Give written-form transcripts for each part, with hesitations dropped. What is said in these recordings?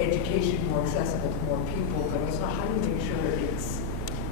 education more accessible to more people, but also how do you make sure it's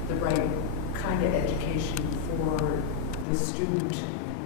the right kind of education for the student,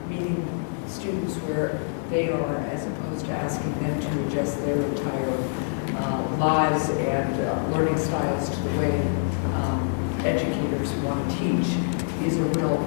meeting students where they are, as opposed to asking them to adjust their entire lives and learning styles to the way educators want to teach is a real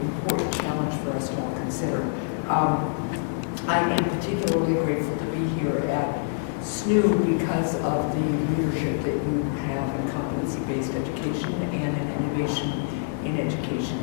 important challenge for us to all consider. I am particularly grateful to be here at SNHU because of the leadership that you have in competency-based education and in innovation in education.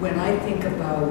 When I think about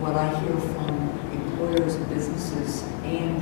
what I hear from employers and businesses and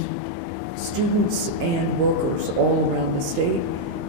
students and workers all around the state,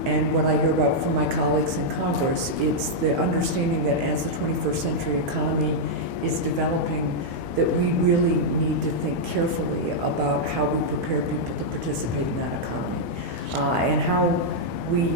and what I hear about from my colleagues in Congress, it's the understanding that as the 21st century economy is developing, that we really need to think carefully about how we prepare people to participate in that economy, and how we,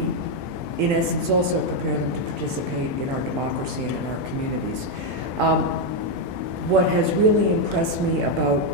in essence, also prepare them to participate in our democracy and in our communities. What has really impressed me about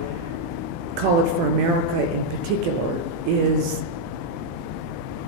College for America in particular is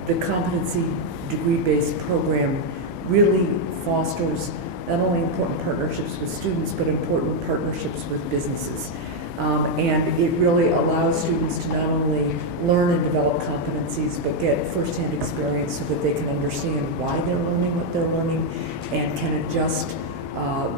the competency degree-based program really fosters not only important partnerships with students, but important partnerships with businesses. And it really allows students to not only learn and develop competencies, but get firsthand experience so that they can understand why they're learning what they're learning and can adjust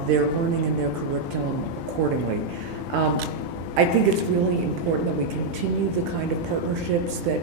their learning and their curriculum accordingly. I think it's really important that we continue the kind of partnerships that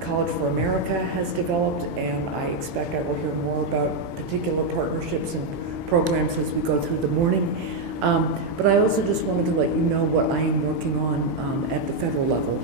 College for America has developed, and I expect I will hear more about particular partnerships and programs as we go through the morning. But I also just wanted to let you know what I am working on at the federal level,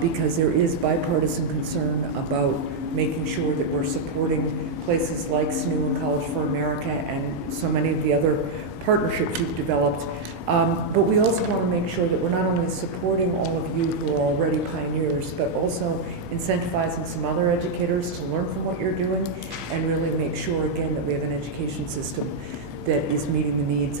because there is bipartisan concern about making sure that we're supporting places like SNHU and College for America and so many of the other partnerships we've developed. But we also want to make sure that we're not only supporting all of you who are already pioneers, but also incentivizing some other educators to learn from what you're doing and really make sure, again, that we have an education system that is meeting the needs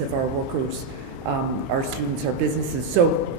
of our workers, our students, our businesses. So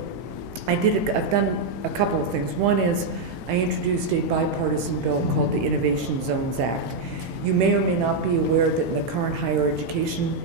I've done a couple of things. One is I introduced a bipartisan bill called the Innovation Zones Act. You may or may not be aware that in the current higher education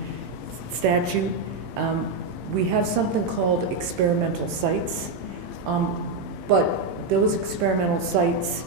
statute, we have something called experimental sites, but those experimental sites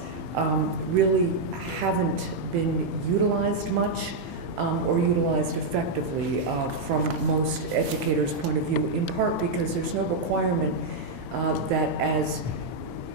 really haven't been utilized much or utilized effectively from most educators' point of view, in part because there's no requirement that as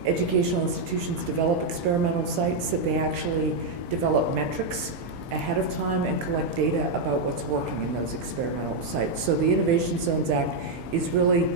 educational institutions develop experimental sites that they actually develop metrics ahead of time and collect data about what's working in those experimental sites. So the Innovation Zones Act is really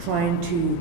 trying to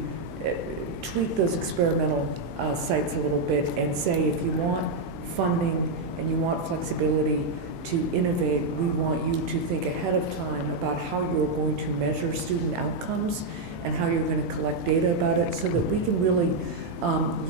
tweak those experimental sites a little bit and say, if you want funding and you want flexibility to innovate, we want you to think ahead of time about how you're going to measure student outcomes and how you're going to collect data about it so that we can really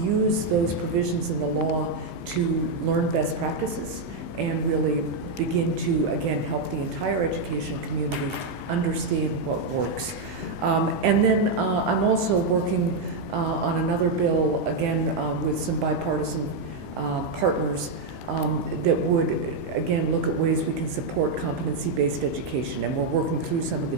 use those provisions in the law to learn best practices and really begin to, again, help the entire education community understand what works. And then I'm also working on another bill, again, with some bipartisan partners that would, again, look at ways we can support competency-based education. And we're working through some of the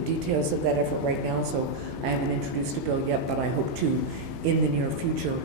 details of that effort right now, so I haven't introduced a bill yet, but I hope to in the near future.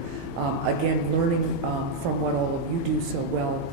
Again, learning from what all of you do so well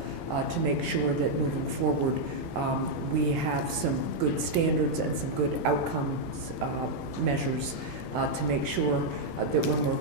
to make sure that moving forward we have some good standards and some good outcomes measures to make sure that when we're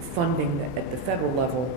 funding at the federal level,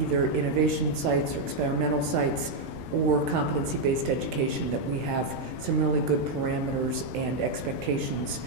either innovation sites or experimental sites or competency-based education, that we have some really good parameters and expectations.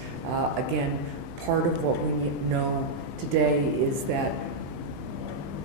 Again, part of what we know today is that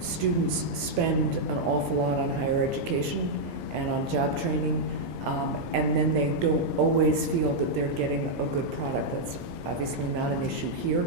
students spend an awful lot on higher education and on job training, and then they don't always feel that they're getting a good product. That's obviously not an issue here,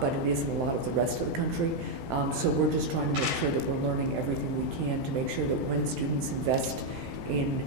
but it is in a lot of the rest of the country. So we're just trying to make sure that we're learning everything we can to make sure that when students invest in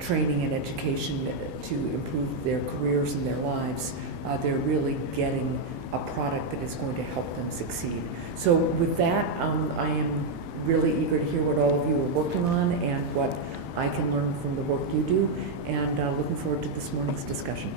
training and education to improve their careers and their lives, they're really getting a product that is going to help them succeed. So with that, I am really eager to hear what all of you are working on and what I can learn from the work you do, and looking forward to this morning's discussion.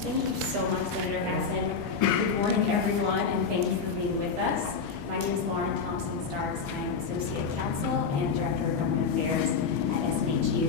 Thank you so much, Senator Hassan. Good morning, everyone, and thank you for being with us. My name is Lauren Thompson-Starks. I am Associate Counsel and Director of Government Affairs at SNHU.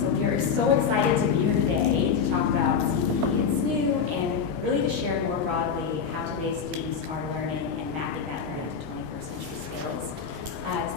So we are so excited to be here today to talk about CPE and SNHU, and really to share more broadly how today's students are learning and mapping that learning to 21st century skills.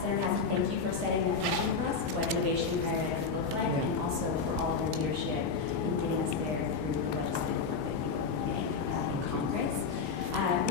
Senator Hassan, thank you for setting the vision for us, what innovation in higher ed look like, and also for all of your leadership in getting us there through the legislative work that you are leading in Congress.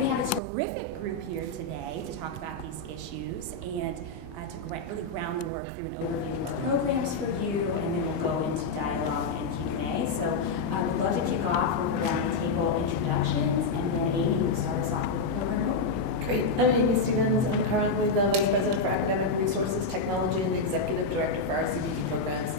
We have a terrific group here today to talk about these issues and to really ground the work through an overview of our programs for you, and then we'll go into dialogue and Q&A. So we'd love to kick off with round-the-table introductions, and then Amy will start us off with the program overview. Great. I'm Amy Stevens. I'm currently the Vice President for Academic Resources Technology and the Executive Director for our CBT programs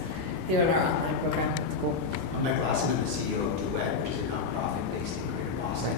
here in our online program. It's cool. I'm Michael Hassan. I'm the CEO of Duet, which is a nonprofit based in Greater Boston.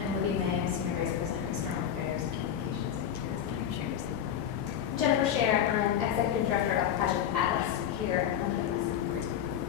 And Libby May, Senior Vice President, External Affairs, Communications, and Translators. Jennifer Scher, I'm Executive Director of Project Atlas here on campus.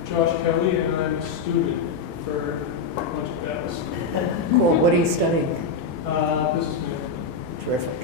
Josh Kelly, and I'm a student for Project Atlas. Cool. What are you studying? Business management. Terrific.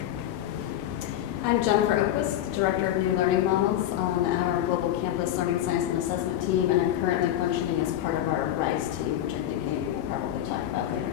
I'm Jennifer Oquist, Director of New Learning Models on our Global Campus Learning Science and Assessment team, and I'm currently functioning as part of our RISE team, which I think Amy will probably talk about later.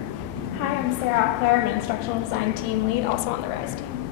Hi, I'm Sarah Claire. I'm an instructional design team lead, also on the RISE team.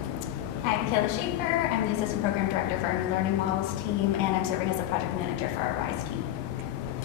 Hi, I'm Kayla Schaefer. I'm the Assistant Program Director for our New Learning Models team, and I'm serving as a Project Manager for our RISE team.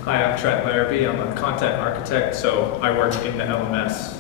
Hi, I'm Trent Larrabee. I'm a content architect, so I work in the LMS.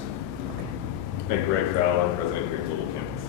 And Greg Fowler, President of Global Campus.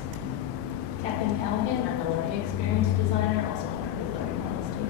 Kathleen Callahan, I'm a Learning Experience Designer, also on our New Learning Models team.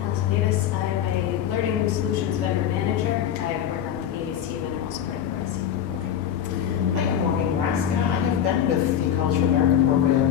Alice Davis, I'm a Learning Solutions Vendor Manager. I work on the Amy's team, and I'm also part of the RISE team. Hi, I'm Maureen Raska. I have been with the College for America program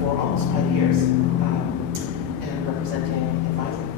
for almost 5 years and representing advising.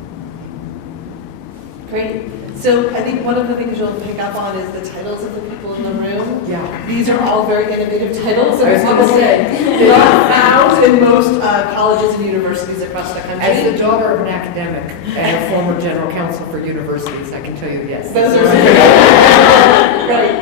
Great. So I think one of the things you'll pick up on is the titles of the people in the room. Yeah. These are all very innovative titles. I was going to say. Not found in most colleges and universities across the country. As the daughter of an academic and a former general counsel for universities, I can tell you yes. Those are right.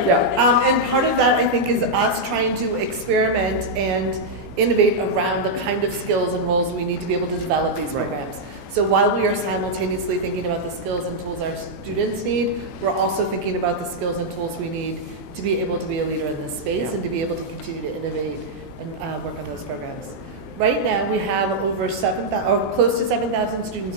Yeah. And part of that, I think, is us trying to experiment and innovate around the kind of skills and roles we need to be able to develop these programs. So while we are simultaneously thinking about the skills and tools our students need, we're also thinking about the skills and tools we need to be able to be a leader in this space and to be able to continue to innovate and work on those programs. Right now, we have over close to 7,000 students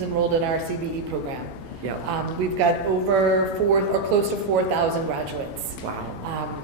enrolled in our CBE program. Yeah. We've got close to 4,000 graduates. Wow.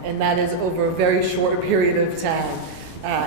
And that is over a very short period of time.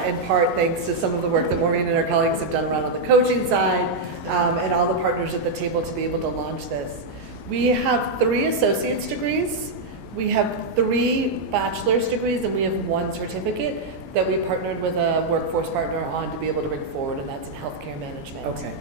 In part thanks to some of the work that Maureen and her colleagues have done around on the coaching side, and all the partners at the table to be able to launch this. We have 3 associate's degrees, we have 3 bachelor's degrees, and we have 1 certificate that we partnered with a workforce partner on to be able to bring forward, and that's in healthcare management. Okay.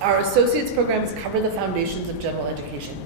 Our associate's programs cover the foundations of general education,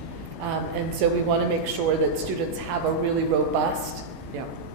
and so we want to make sure that students have a really robust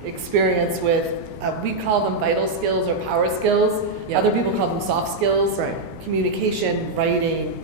experience with, we call them vital skills or power skills. Other people call them soft skills. Right. Communication, writing,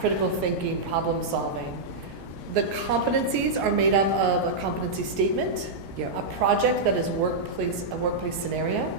critical thinking, problem solving. The competencies are made up of a competency statement, a project that is a workplace scenario.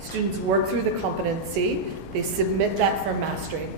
Students work through the competency. They submit that for mastery.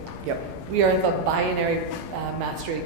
We have a binary mastery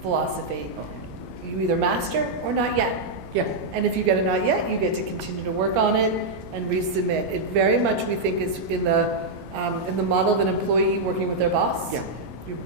philosophy. You either master or not yet. And if you get a not yet, you get to continue to work on it and resubmit. It very much, we think, is in the model of an employee working with their boss.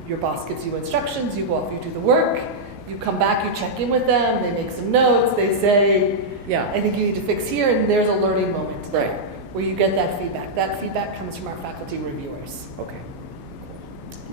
Your boss gives you instructions, you go off, you do the work, you come back, you check in with them, they make some notes, they say, I think you need to fix here, and there's a learning moment there where you get that feedback. That feedback comes from our faculty reviewers. Okay.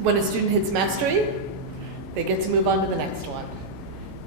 When a student hits mastery, they get to move on to the next one.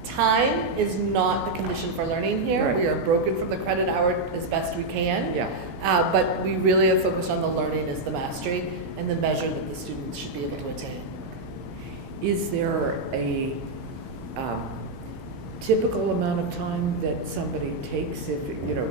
Time is not the condition for learning here. We are broken from the credit hour as best we can. But we really have focused on the learning as the mastery and the measure that the students should be able to attain. Is there a typical amount of time that somebody takes if, you know,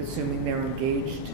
assuming they're engaged?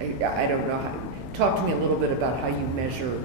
I don't know. Talk to me a little bit about how you measure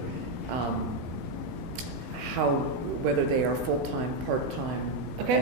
whether they are full-time, part-time, Okay.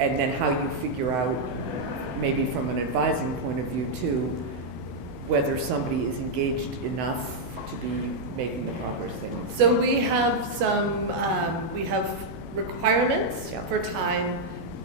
and then how you figure out, maybe from an advising point of view too, whether somebody is engaged enough to be making the progress they need. So we have we have requirements Yeah. for time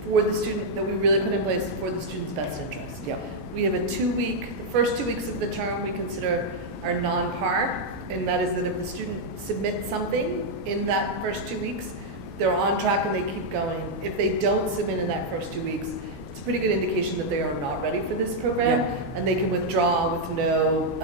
for the student that we really put in place for the student's best interest. Yeah. We have the first 2 weeks of the term we consider are non-par, and that is that if the student submits something in that first 2 weeks, they're on track and they keep going. If they don't submit in that first 2 weeks, it's a pretty good indication that they are not ready for this program, Yeah. and they can withdraw with no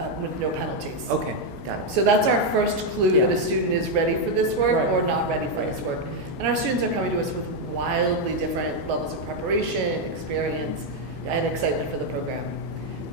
penalties. Okay, got it. So that's our first clue that Yeah. a student is ready for this work Right. or not ready for Right. this work. And our students are coming to us with wildly different levels of preparation, experience, and excitement for the program.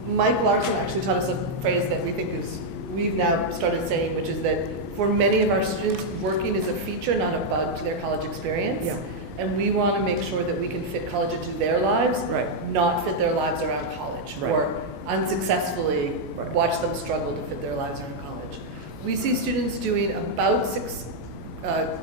Mike Larson actually taught us a phrase that we've now started saying, which is that for many of our students, working is a feature, not a bug to their college experience. Yeah. And we want to make sure that we can fit college into their lives, Right. not fit their lives around college, Right. or unsuccessfully Right. watch them struggle to fit their lives around college. We see students doing about 6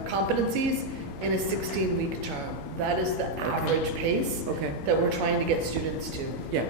competencies in a 16-week term. That is the average pace Okay. that we're trying to get students to. Yeah.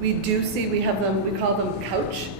We do see, we call them couch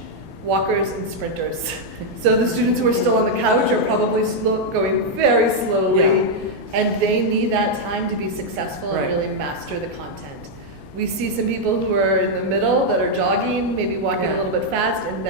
walkers and sprinters. So the students who are still on the couch are probably going very slowly, Yeah. and they need that time to be successful Right. and really master the content. We see some people who are in the middle that are jogging, maybe walking Yeah. a little bit fast, and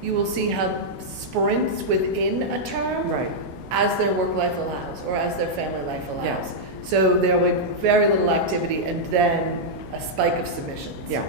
you will see have sprints within a term Right. as their work life allows, or as their family life allows. Yeah. So there will be very little activity and then a spike of submissions. Yeah.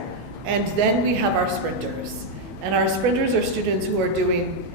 And then we have our sprinters. And our sprinters are students who are doing,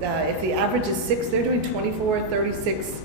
if the average is 6, they're doing 24, 36,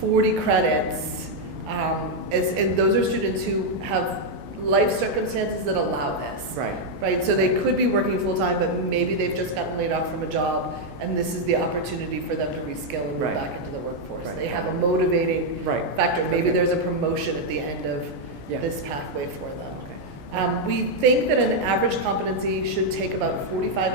40 credits. And those are students who have life circumstances that allow this. Right. Right, so they could be working full-time, but maybe they've just gotten laid off from a job, and this is the opportunity for them to reskill and move Right. back into the workforce. Right. They have a motivating Right. factor. Maybe Okay. there's a promotion at the end of Yeah. this pathway for them. Okay. We think that an average competency should take about 45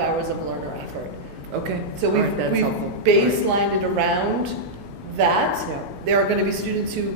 hours of learner effort. Okay. So All we've, right, that's helpful. baselined it around that. Yeah. There are going to be students who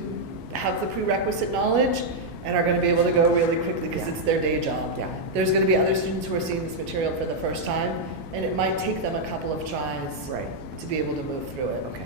have the prerequisite knowledge and are going to be able to go really quickly because Yeah. it's their day job. Yeah. There's going to be other students who are seeing this material for the first time, and it might take them a couple of tries Right. to be able to move through it. Okay.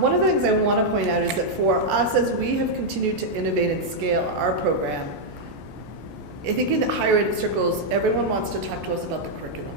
One of the things I want to point out is that for us, as we have continued to innovate and scale our program, I think in higher ed circles, everyone wants to talk to us about the curriculum.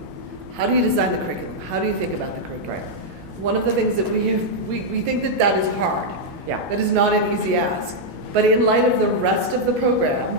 How do you design the curriculum? How do you think about the curriculum? Right. One of the things that we think that is hard. Yeah. That is not an easy ask. But in light of the rest of the program,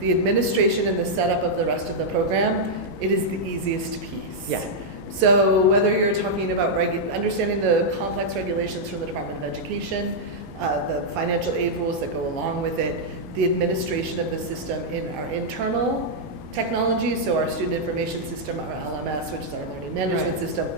the administration and the setup of the rest of the program, it is the easiest piece. Yeah. So whether you're talking about understanding the complex regulations from the Department of Education, the financial aid rules that go along with it, the administration of the system in our internal technology, so our student information system, our LMS, which is our learning management Right. system,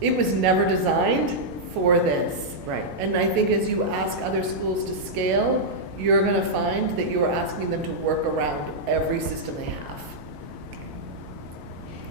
it was never designed for this. Right. And I think as you ask other schools to scale, you're going to find that you are asking them to work around every system they have.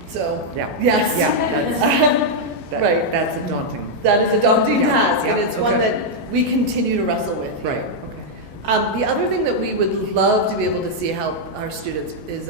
So, Yeah. yes. Yeah. Right. That's a daunting. That is a daunting Yeah, task, and yeah, it's one okay. that we continue to wrestle with here. Right. Okay. The other thing that we would love to be able to see help our students is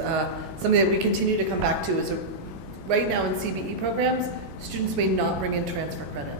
something that we continue to come back to is right now in CBE programs, students may not bring in transfer credit.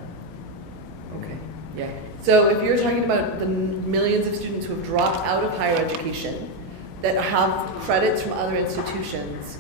Okay. Yeah. So if you're talking about the millions of students who have dropped out of higher education that have credits from other institutions,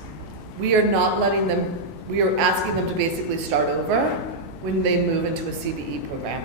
we are not letting them, we are asking them to basically start over when they move into a CBE program.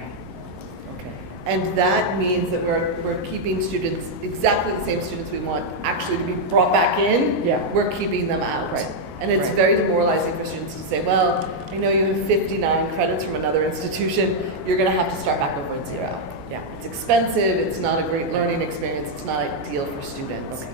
Okay. And that means that we're keeping students, exactly the same students we want actually to be brought back in, Yeah. we're keeping them out. Right. And it's Right. very demoralizing for students to say, well, I know you have 59 credits from another institution, you're gonna have to start back over at 0. Yeah. It's expensive, it's not a great learning experience, it's not ideal for students. Okay.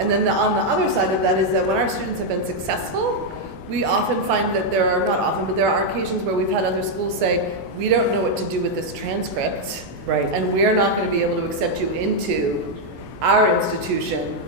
And then on the other side of that is that when our students have been successful, we often find that there are occasions where we've had other schools say, we don't know what to do with this transcript. Right. And we're not going to be able to accept you into our institution.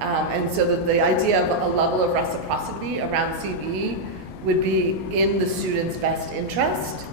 And so the idea of a level of reciprocity around CBE would be in the student's best interest,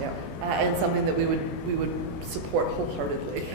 and something that we would support wholeheartedly.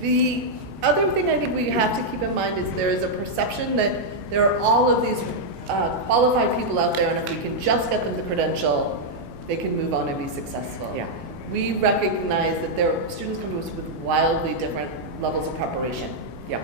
The other thing I think we have to keep in mind is there is a perception that there are all of these qualified people out there, and if we can just get them the credential, they can move on and be successful. Yeah. We recognize that students come to us with wildly different levels of preparation. Yeah.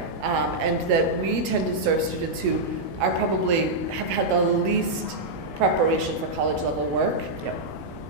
And that we tend to serve students who are probably have had the least preparation for college level work. Yep.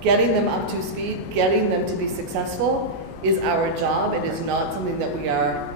Getting them up to speed, getting them to be successful is our job. It is not something that we're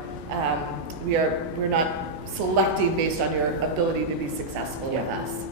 not selecting based on your ability to be successful with us.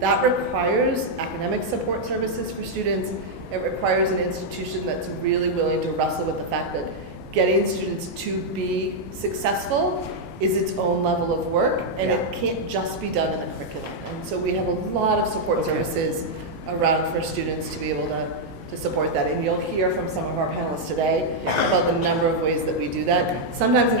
That requires academic support services for students. It requires an institution that's really willing to wrestle with the fact that getting students to be successful is its own level of work, and it can't just be done in the curriculum. And so we have a lot of support services around for students to be able to support that. And you'll hear from some of our panelists today about the number of ways that we do that. Sometimes it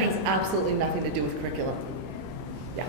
has absolutely nothing to do with curriculum. Yeah.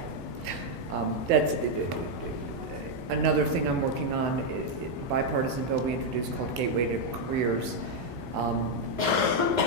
That's another thing I'm working on, bipartisan bill we introduced called Gateway to Careers.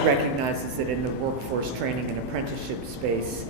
Recognizes that in the workforce training and apprenticeship space,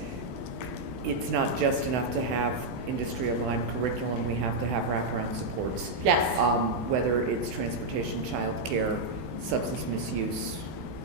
it's not just enough to have industry-aligned curriculum, we have to have wraparound supports. Yes. Whether it's transportation, childcare, substance misuse,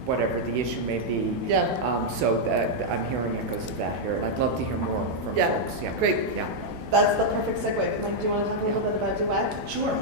whatever the issue may be. Yeah. So I'm hearing echoes of that here. I'd love to hear more from folks. Yeah. Great. Yeah. That's the perfect segue. Mike, do you want to talk a little bit about Duet? Sure.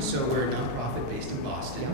So we're a nonprofit based in Boston.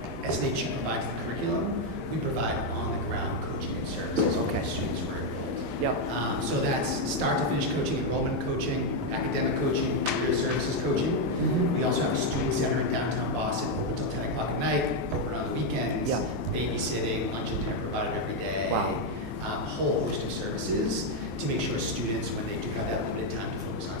SNHU provides the curriculum. We provide on-the-ground coaching and services for students who are enrolled. Yep. So that's start-to-finish coaching, enrollment coaching, academic coaching, career services coaching. We also have a student center in downtown Boston, open until 10 o'clock at night, open on the weekends, babysitting, lunch and dinner provided every day. Wow. A whole host of services to make sure students, when they do have that limited time to focus on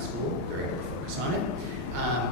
school, they're able to focus on it.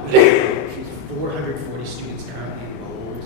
We have 440 students currently enrolled,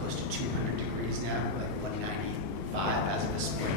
close to 200 degrees now, like 195 as of this morning.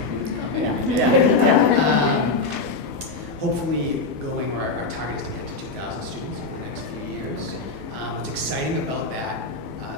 Hopefully our target is to get to 2,000 students over the next few years. What's exciting about that,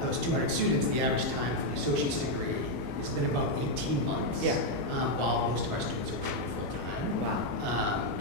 those 200 students, the average time for the associate's degree has been about 18 months, while most of our students are working full-time. Wow.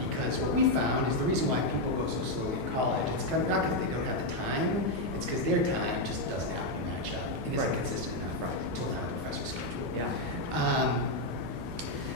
Because what we found is the reason why people go so slowly in college, it's not because they don't have the time, it's because their time just doesn't happen to match up. It isn't consistent enough to allow the professor's schedule.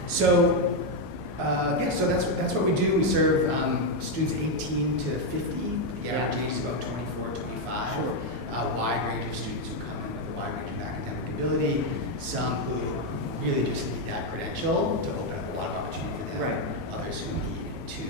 So that's what we do. We serve students 18 to 50. The average age is about 24, 25. Sure. A wide range of students who come in with a wide range of academic ability. Some who really just need that credential to open up a lot of opportunity for them. Others who need to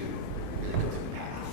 really go through the path.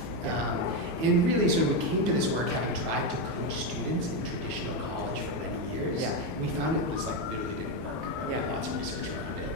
And really, sort of we came to this work having tried to coach students in traditional college for many years. We found it was literally didn't work. Lots of research around it.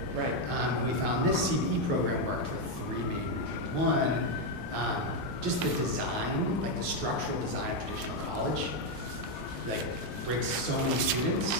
We found this CBE program worked for three main reasons. One, just the design, like the structural design of traditional college, breaks so many students.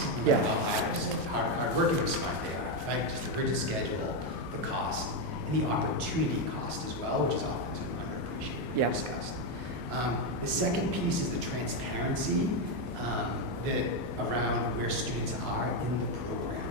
How hard-working and smart they are, right? Just the rigid schedule, the cost, and the opportunity cost as well, which is often sort of underappreciated and discussed. The second piece is the transparency around where students are in the program.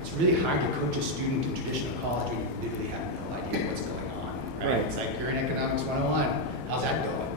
It's really hard to coach a student in traditional college when you literally have no idea what's going on. Right? It's like you're in economics 101. How's that going?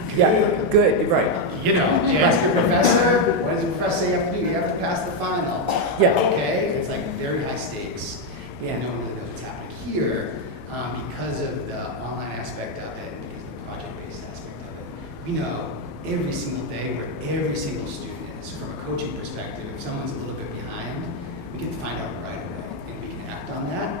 Good. Right. You ask your professor, what does the professor say you have to do? You have to pass the final. Okay? It's like very high stakes. And no one really knows what's happening here because of the online aspect of it, because of the project-based aspect of it. We know every single day where every single student is. From a coaching perspective, if someone's a little bit behind, we can find out right away and we can act on that,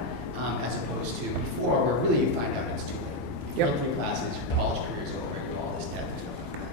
as opposed to before where really you find out it's too late. You failed 3 classes, your college career is over, you do all this death and stuff like that.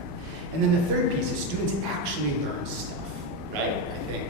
And then the third piece is students actually learn stuff, right? I think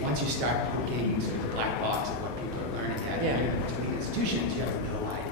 once you start poking sort of the black box of what people are learning at between institutions, you have no idea.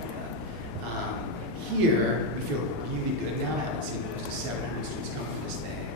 here, we feel really good now, having seen close to 700 students come from this thing,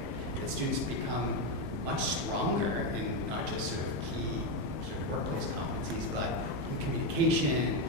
that students become much stronger in not just sort of key sort of workplace competencies, but in communication,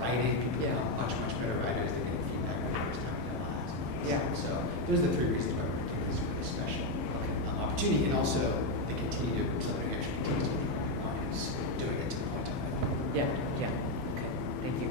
writing. People become much, much better writers. They're getting feedback for the first time in their lives. So those are the 3 reasons why we're taking this really special opportunity, and also they continue to accelerate expertise with the who's doing it to the point of it. Yeah. Okay, thank you.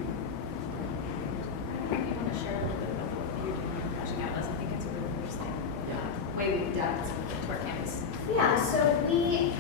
If you want to share a little bit about what you're doing at Project Atlas, I think it's a really interesting way we've adapted to our campus. Yeah, so we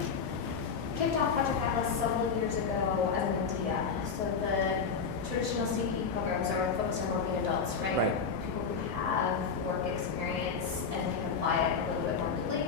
kicked off Project Atlas several years ago as an idea. So the traditional CPE programs are focused on working adults, right? Right. People who have work experience and can apply it a little bit more quickly.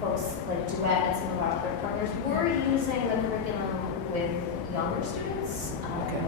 Folks like Duet and some of our other partners were using the curriculum with younger students,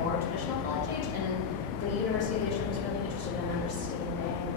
more traditional college age, and the University of Michigan was really interested in understanding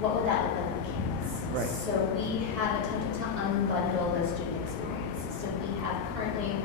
what would that look like on campus. Right. So we have attempted to unbundle the student experience. So we have currently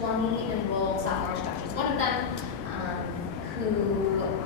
20 enrolled sophomores, Josh is one of them, who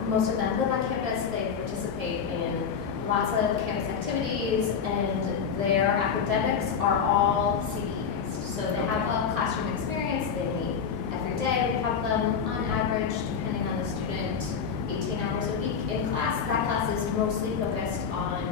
most of them live on campus. They participate in lots of campus activities, and their academics are all CPE based. So they have a classroom experience. They meet every day. We have them on average, depending on the student, 18 hours a week in class. That class is mostly focused on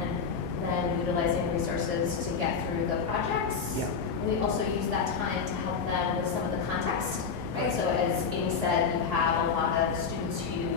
then utilizing resources to get through the projects. Yeah. We also use that time to help them with some of the context, right? So as Amy said, you have a lot of students who,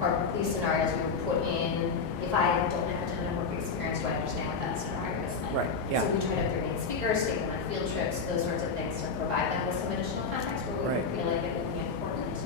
or these scenarios we would put in, if I don't have a ton of work experience, do I understand what that scenario is like? Right, yeah. So we try to bring in speakers, take them on field trips, those sorts of things to provide them with some additional context where we feel like it would be important.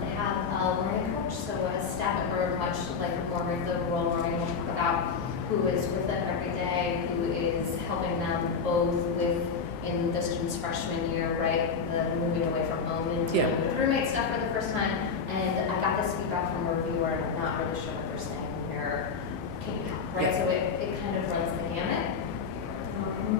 They have a learning coach, so a staff member, much like the rural learning we'll talk about, who is with them every day, who is helping them both with, in the student's freshman year, right, the moving away from home and dealing with roommate stuff for the first time. And I got this feedback from a reviewer, and I'm not really sure what they're saying here, can you help, right? So it kind of runs the gamut.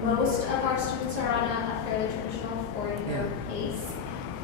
Most of our students are on a fairly traditional 4-year pace,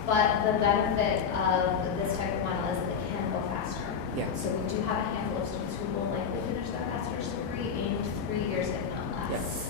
but the benefit of this type of model is that they can go faster. So we do have a handful of students who will likely finish their master's degree in 3 years, if not less.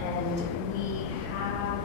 And we have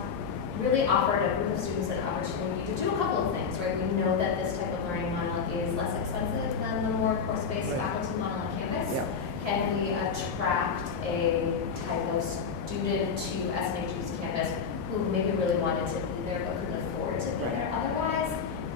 really offered a group of students an opportunity to do a couple of things, right? We know that this type of learning model is less expensive than the more course-based faculty model on campus. Can we attract a type of student to SNHU's campus who maybe really wanted to be there but couldn't afford to be there otherwise?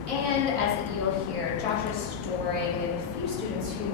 And as you'll hear Josh's story, we have a few students who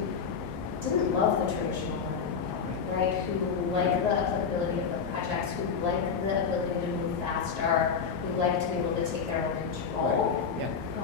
didn't love the traditional learning model, right? Who like the applicability of the projects, who like the ability to move faster, who like to be able to take their own control.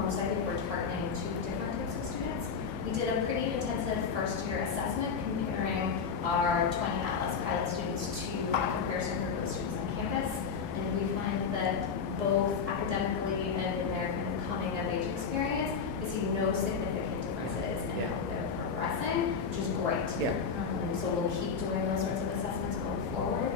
So I think we're targeting 2 different types of students. We did a pretty intensive first-year assessment comparing our 20 Atlas pilot students to a comparison group of students on campus, and we find that both academically and in their kind of coming-of-age experience, we see no significant differences in how they're progressing, which is great. And so we'll keep doing those sorts of assessments going forward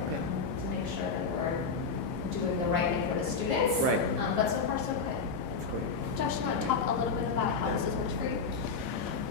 to make sure that we're doing the right thing for the students. But so far, so good. That's great. Josh, you want to talk a little bit about how this has worked for you?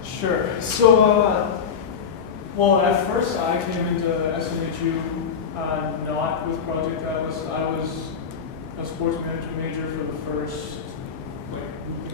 Sure. So, well, at first I came into SNHU not with Project Atlas. I was a sports management major for the first, week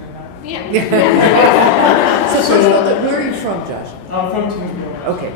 and a half. So first of all, where are you from, Josh? I'm from Tingsboro. Okay,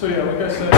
So yeah, like I said, I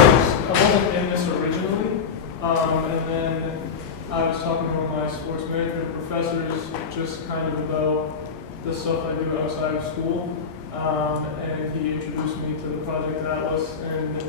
wasn't in this originally, and then I was talking to one of my sports management professors just kind of about the stuff I do outside of school, and he introduced me to the Project Atlas, and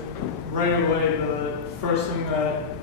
right away the first thing that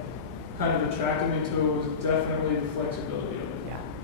kind of attracted me to it was definitely the flexibility of it,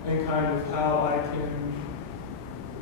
and kind of how I can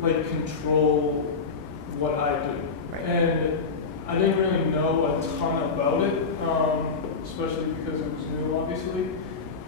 like control what I do. And I didn't really know a ton about it, especially because it was new, obviously.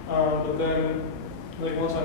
But then, like once I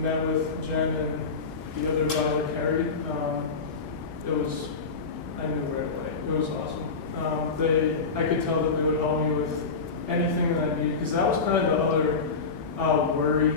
met with Jen and the other advisor, Carrie, I knew right away. It was awesome. I could tell that they would help me with anything that I needed, because that was kind of the other worry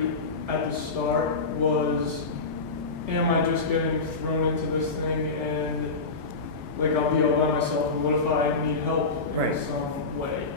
at the start was am I just getting thrown into this thing and like I'll be all by myself, and what if I need help Right. in some way?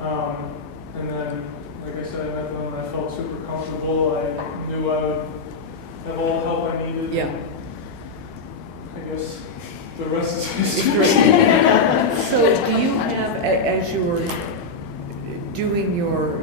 And then, like I said, I met them and I felt super comfortable. I knew I would have all the help I needed. Yeah. I guess the rest is history. So do you have, as you're doing your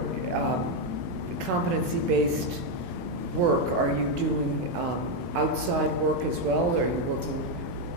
competency-based work, are you doing outside work as well? Are you working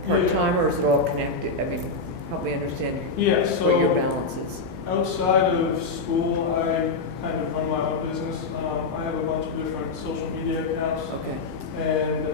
part-time, or is it all connected? I mean, help me understand Yeah, what your so balance is. outside of school, I kind of run my own business. I have a bunch of different social media accounts. Okay. And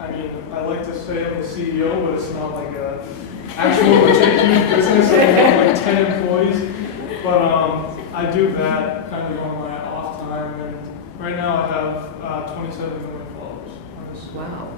I mean, I like to say I'm the CEO, but it's not like a actual legitimate business. I have like 10 employees. But I do that kind of on my off time. And right now I have 27 million followers on this. Wow.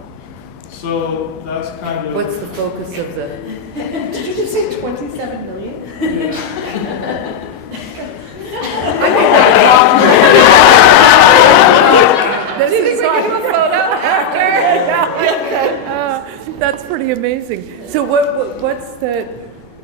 So that's kind of. What's the focus of the? Did you just say 27 million? Yeah. Do you think we can do a photo after? That's pretty amazing. So what's the?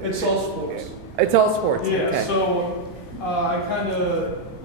It's all sports. It's all sports. Yeah, Okay. so I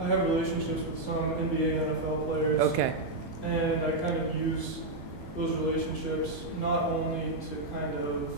have relationships with some NBA, NFL players. Okay. And I kind of use those relationships not only to kind of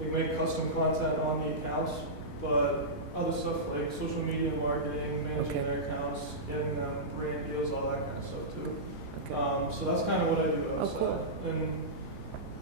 like make custom content on the accounts, but other stuff like social media marketing, managing Okay. their accounts, getting them brand deals, all that kind of stuff too. Okay. So that's kind of what I do outside. Oh, cool. And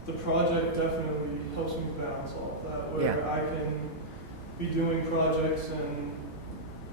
the project definitely helps me balance all of that, where Yeah. I can be doing projects and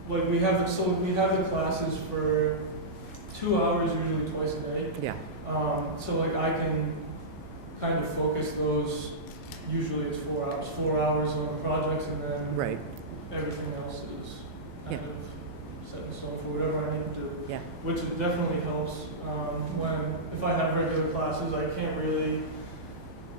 like we have the classes for 2 hours usually twice a day. Yeah. So like I can kind of focus those, usually it's 4 hours on projects, and then Right. everything else is kind Yeah. of set in stone for whatever I need to do. Yeah. Which it definitely helps if I have regular classes, I can't really,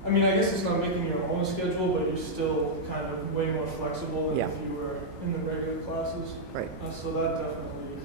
I mean, I guess it's not making your own schedule, but you're still kind of way more flexible than Yeah. if you were in the regular classes. Right. So that definitely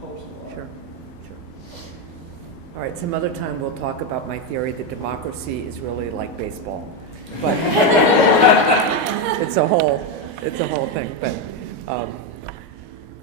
helps a lot. Sure. Sure. All right. Some other time we'll talk about my theory that democracy is really like baseball, but it's a whole thing. But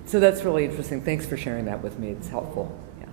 so that's really interesting. Thanks for sharing that with me. It's helpful. Yeah.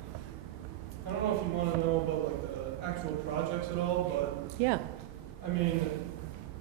I don't know if you want to know about like the actual projects at all, but Yeah. I mean,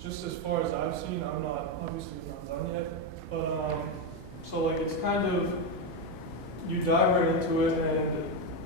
just as far as I've seen, I'm obviously not done yet, but so like it's kind of, you dive right into it, and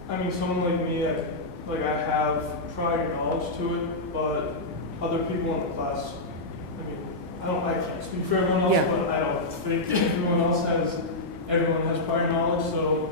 I mean, someone like me, I have prior knowledge to it, but other people in the class, I mean, I can't speak for everyone else, Yeah. but I don't think everyone has prior knowledge, so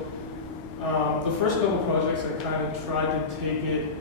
the first couple projects I kind of tried to take it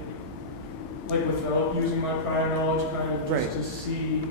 like without using my prior knowledge, kind of just Right. to see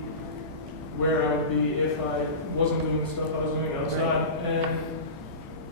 where I would be if I wasn't doing the stuff I was doing outside. And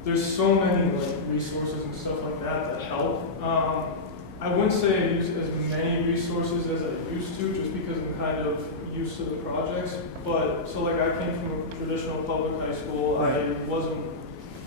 there's so many like resources and stuff like that help. I wouldn't say I use as many resources as I used to, just because I'm kind of used to the projects. But so like I came from a traditional public high school, Right. I wasn't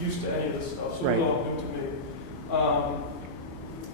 used to any of this stuff, so Right. it was all new to me.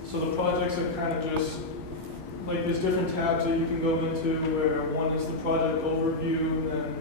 So the projects are kind of just like there's different tabs that you can go into, where one is the project overview, and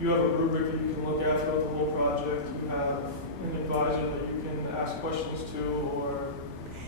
you have a rubric that you can look at throughout the whole project. You have an advisor that you can ask questions to, or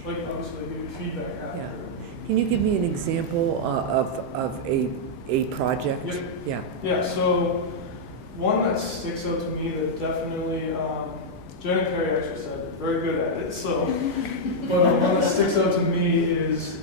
like obviously give you feedback after. Yeah. Can you give me an example of a project? Yep. Yeah. Yeah, so one that sticks out to me that definitely, Jen and Carrie actually said they're very good at it, so, but one that sticks out to me is,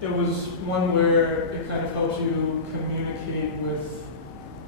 it was one where it kind of helps you communicate with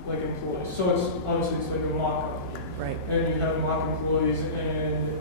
like employees. So it's like a mock-up. Right. And you have mock employees and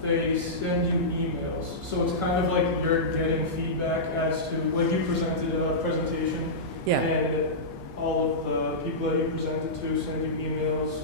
they send you emails. So it's kind of like you're getting feedback as to, like you presented a presentation. Yeah. And all of the people that you presented to send you emails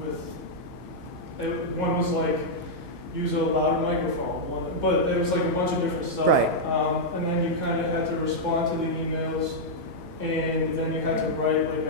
with, one was like, use a louder microphone, but it was like a bunch of different stuff. Right. And then you kind of had to respond to the emails, and then you had to write like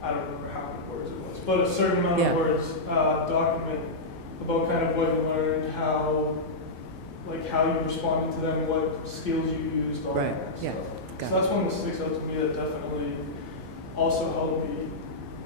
I don't remember how many words it was, but a certain amount Yeah. of words, document about kind of what you learned, how like how you responded to them, what skills you used, all Right, that yeah, stuff. got So that's one that sticks out to me that definitely also helped me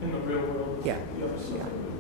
in the real world with Yeah, the other stuff yeah. I do.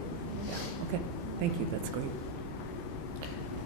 Yeah, okay, thank you, that's great.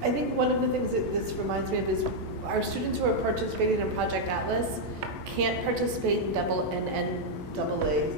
I think one of the things that this reminds me of is our students who are participating in Project Atlas can't participate in NCAA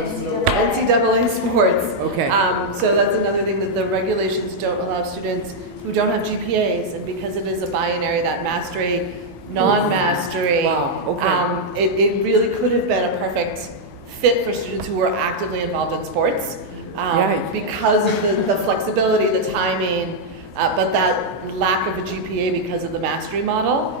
sports. Okay. So that's another thing, that the regulations don't allow students who don't have GPAs, and because it is a binary, that mastery, non-mastery, Wow, okay. it really could have been a perfect fit for students who were actively involved in sports. Right. Because of the flexibility, the timing, but that lack of a GPA because of the mastery model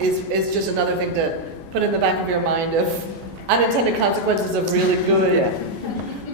is just another thing to put in the back of your mind of unintended consequences of really good. Yeah.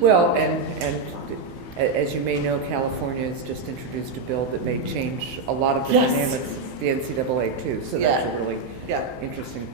Well, and as you may know, California has just introduced a bill that may change a lot of the Yes. dynamics of the NCAA too, so that's a really interesting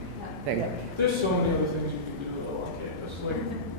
thing. Yeah. There's so many other things you can do though on campus. Like,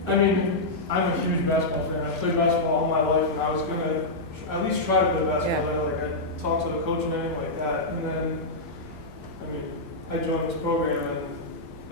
I mean, I'm a huge basketball fan. I played basketball all my life, and I was gonna at least try to play basketball. Like, I talked to the coach and anything like that, and then, I mean, I joined this program,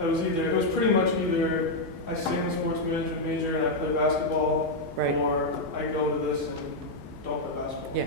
and it was pretty much either I stay in the sports management major and I play basketball, Right. or I go to this and don't play basketball. Yeah.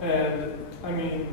And I mean,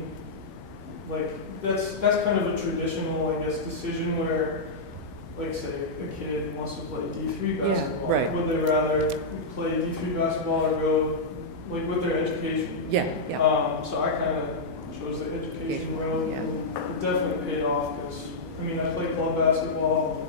like that's kind of a traditional, I guess, decision where, like, say a kid wants to play D3 basketball. right. Would they rather play D3 basketball or go like with their education? Yeah, yeah. So I kind of chose the education road. Yeah. It definitely paid off because I mean I played club basketball.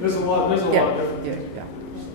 there's a lot of different things to do. So.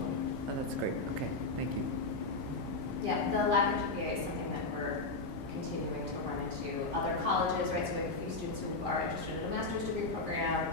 Oh, that's great. Okay, thank you. Yeah, the lack of GPA is something that we're continuing to run into. Other colleges, right, so we have a few students who are interested in a master's degree program.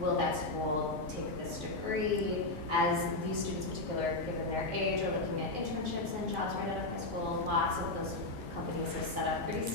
Will that school take this degree? As these students in particular, given their age, are looking at internships and jobs right out of high school. Lots of those companies have set up pretty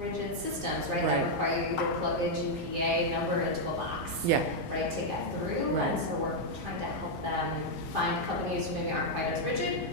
rigid systems, right, that require you to plug a GPA number into a box, right, to get through. Right. And so we're trying to help them find companies who maybe aren't quite as rigid,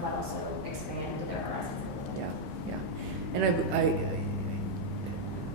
but also expand their horizons a little bit. Yeah. And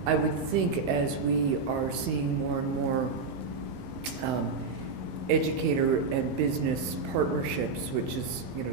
I would think as we are seeing more and more educator and business partnerships, which is, you know,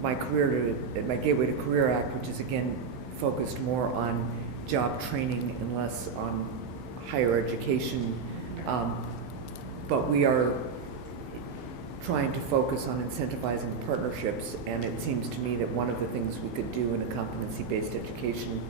my Gateway to Career Act, which is again focused more on job training and less on higher education, but we are trying to focus on incentivizing partnerships, and it seems to me that one of the things we could do in a competency-based education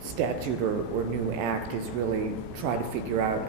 statute or new act is really try to figure out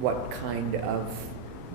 what kind of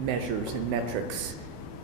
measures and metrics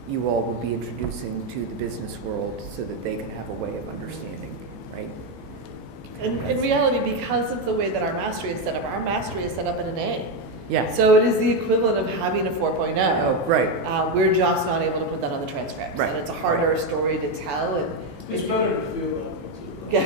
you all would be introducing to the business world so that they can have a way of understanding, right? And in reality, because of the way that our mastery is set up at an A. Yeah. So it is the equivalent of having a 4.0. Oh, right. We're just not able to put that on the transcript. Right. And it's a harder story to tell. And It's better to feel that way too. yeah.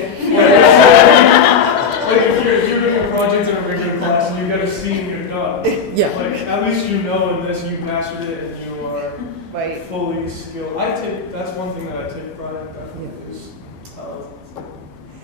Like if you're doing a project in a regular class and you get a C and you're done. Yeah. Like at least you know in this you mastered it and you are Right. fully skilled. That's one thing that I take pride in definitely is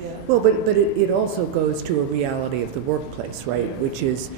Yeah. Well, but it also goes to a reality of the workplace, right? Which is,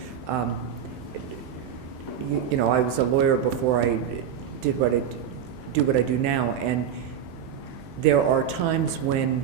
you know, I was a lawyer before I did what I do now, and there are times when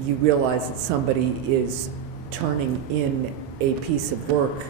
you realize that somebody is turning in a piece of work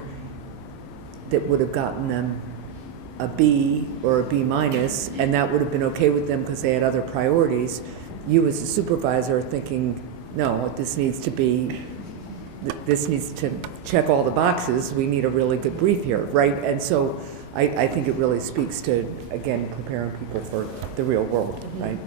that would have gotten them a B or a B minus, and that would have been okay with them because they had other priorities. You as a supervisor are thinking, no, this needs to check all the boxes. We need a really good brief here, right? And so I think it really speaks to, again, preparing people for the real world, right?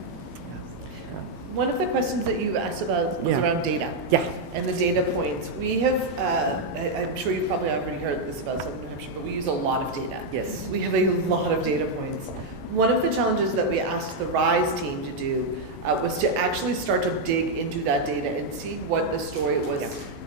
One of the questions that you asked about was around data. Yeah. And the data points. We have, I'm sure you've probably already heard this about Southern New Hampshire, but we use a lot of data. Yes. We have a lot of data points. One of the challenges that we asked the RISE team to do was to actually start to dig into that data and see what the story was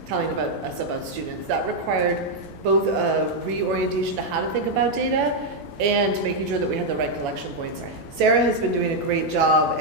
telling about students. That required both a reorientation to how to think about data and making sure that we have the right collection points. Sarah has been doing a great job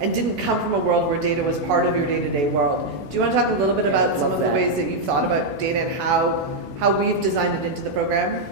and didn't come from a world where data was part of your day-to-day world. Do you want to talk a little bit about some of the ways that you've thought about data and how we've designed it into the program?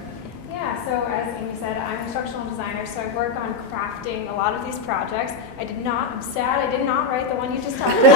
Yeah, so as Amy said, I'm an instructional designer, so I work on crafting a lot of these projects. I'm sad I did not write the one you just talked about.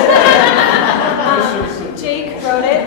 Jake wrote it,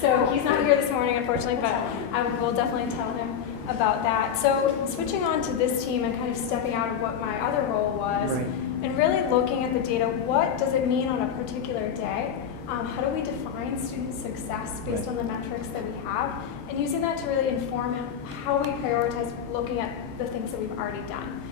so he's not here this morning, unfortunately, but I will definitely tell him about that. So switching on to this team and kind of stepping out of what my other role was, and really looking at the data, what does it mean on a particular day? How do we define student success based on the metrics that we have? And using that to really inform how we prioritize looking at the things that we've already done.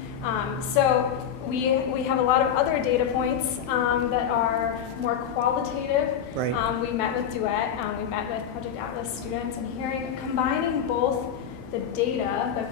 So we have a lot of other data points that are more qualitative. We met with Duet, we met with Project Atlas students, and combining both the data, the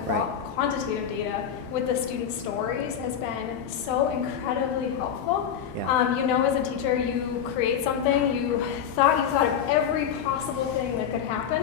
quantitative data, with the student stories has been so incredibly helpful. You know, as a teacher, you create something, you thought of every possible thing that could happen,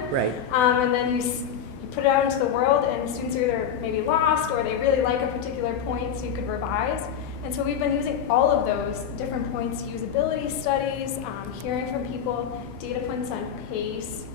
and then you put it out into the world, and students are either maybe lost or they really like a particular point, so you could revise. And so we've been using all of those different points, usability studies, hearing from people, data points on pace,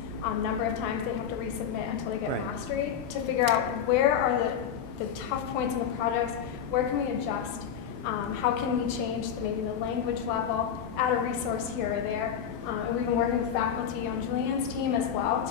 number of times they have to resubmit until they get mastery, to figure out where are the tough points in the projects, where can we adjust, how can we change maybe the language level, add a resource here or there. And we've been working with faculty on Julianne's team as well,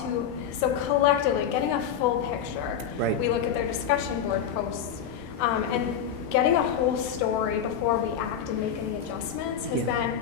so collectively getting a full picture. We look at their discussion board posts, and getting a whole story before we act and make any adjustments has been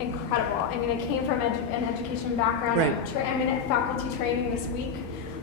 incredible. I mean, I came from an education background. I'm in faculty training this week,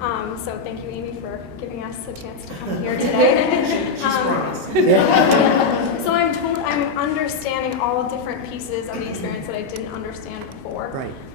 so thank you, Amy, for giving us a chance to come here today. So I'm understanding all different pieces of the experience that I didn't understand before.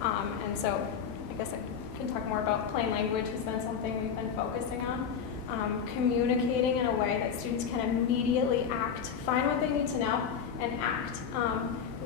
And so I guess I can talk more about plain language has been something we've been focusing on. Communicating in a way that students can immediately act, find what they need to know, and act.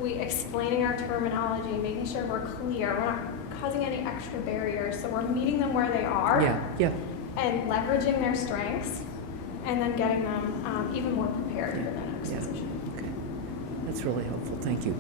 We explaining our terminology, making sure we're clear, we're not causing any extra barriers, so we're meeting them where they are, and leveraging their strengths, and then getting them even more prepared for the next position. Okay. That's really helpful, thank you.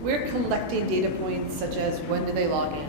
We're collecting data points such as when do they log in?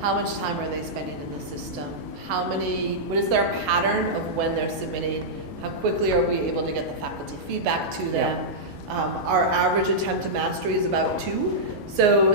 How much time are they spending in the system? What is their pattern of when they're submitting? How quickly are we able to get the faculty feedback to them? Our average attempt to mastery is about 2. So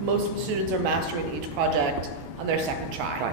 most students are mastering each project on their second try.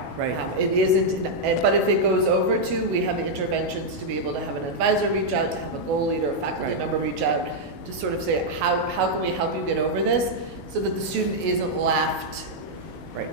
It isn't, but if it goes over 2, we have the interventions to be able to have an advisor reach out, to have a goal leader, a faculty member reach out, to sort of say, how can we help you get over this, so that the student isn't left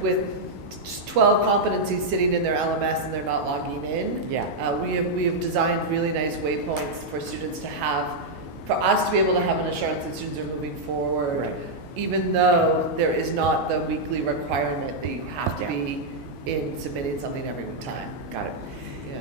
with 12 competencies sitting in their LMS and they're not logging in. We have designed really nice waypoints for students to have, for us to be able to have an assurance that students are moving forward, even though there is not the weekly requirement that you have to be in submitting something every time. Got it.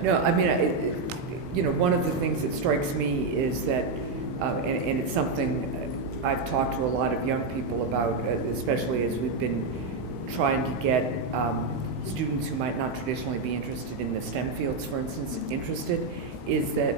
No, I mean, you know, one of the things that strikes me is that, and it's something I've talked to a lot of young people about, especially as we've been trying to get students who might not traditionally be interested in the STEM fields, for instance, interested, is that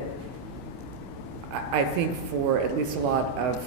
I think for at least a lot of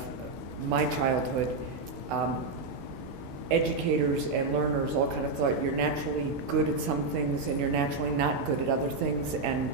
my childhood, educators and learners all kind of thought you're naturally good at some things and you're naturally not good at other things, and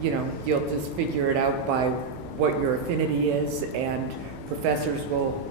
you know, you'll just figure it out by what your affinity is, and professors will,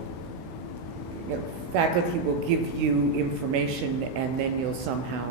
you know, faculty will give you information and then you'll somehow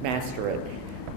master it.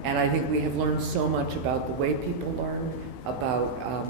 And I think we have learned so much about the way people learn, about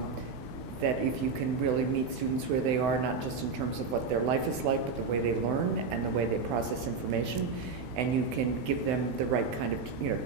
that if you can really meet students where they are, not just in terms of what their life is like, but the way they learn and the way they process information, and you can give them the right kind of, you know,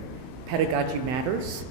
pedagogy matters,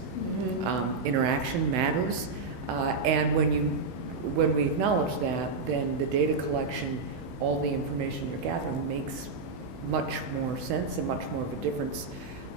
interaction matters, and when we acknowledge that, then the data collection, all the information you're gathering makes much more sense and much more of a difference.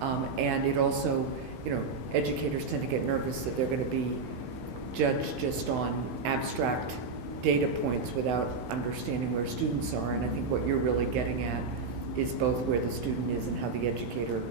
And it also, you know, educators tend to get nervous that they're going to be judged just on abstract data points without understanding where students are. And I think what you're really getting at is both where the student is and how the educator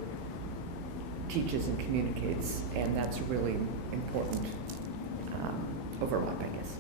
teaches and communicates, and that's really important overlap, I guess.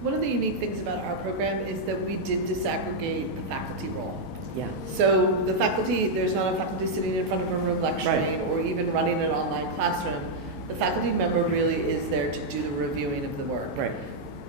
One of the unique things about our program is that we did disaggregate the faculty role. Yeah. So the faculty, there's not a faculty sitting in front of a room lecturing Right. or even running an online classroom. The faculty member really is there to do the reviewing of the work. Right.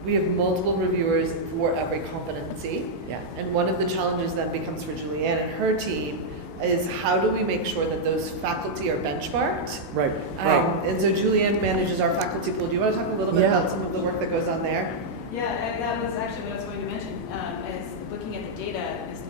We have multiple reviewers for every competency. Yeah. And one of the challenges that becomes for Julianne and her team is how do we make sure that those faculty are benchmarked? Right. And so Julianne manages our faculty pool. Do you want to talk a little bit Yeah. about some of the work that goes on there? Yeah, that was actually what I was going to mention, is looking at the data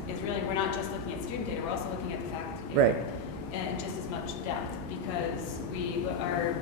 is really, we're not just looking at student data, we're also looking at the faculty data. Right. And just as much depth, because we are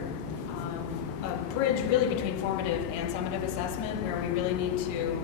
a bridge really between formative and summative assessment, where we really need to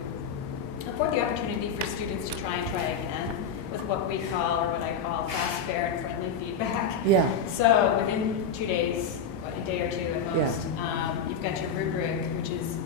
afford the opportunity for students to try again with what we call, or what I call, fast, fair, and friendly feedback. Yeah. So within 2 days, a day or two at most, Yeah. you've got your rubric, which is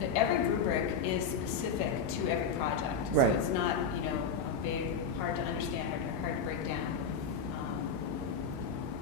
that every rubric is specific to every project. Right. So it's not, a big, hard to understand or hard to break down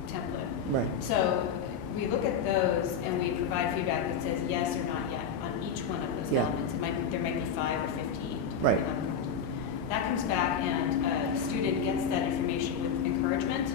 template. Right. So we look at those and we provide feedback that says yes or not yet on each one of those Yeah. elements. There might be 5 or 15. Right. depending on the project. That comes back and a student gets that information with encouragement.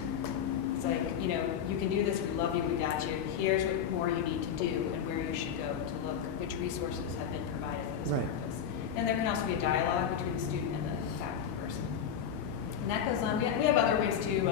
It's like, you can do this, we love you, we got you. Here's what more you need to do and where you should go to look, which resources have been provided for this Right. purpose. And there can also be a dialogue between the student and the faculty person. And that goes on. We have other ways to,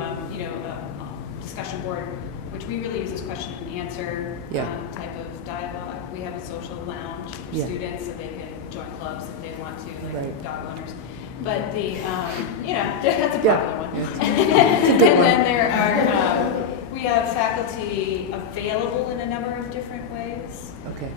discussion board, which we really use as question and answer Yeah. type of dialogue. We have a social lounge for Yeah. students so they can join clubs if they want to, like Right. dog owners. But the, that's a Yeah. popular one. It's a And good one. then there are, we have faculty available in a number of different ways Okay.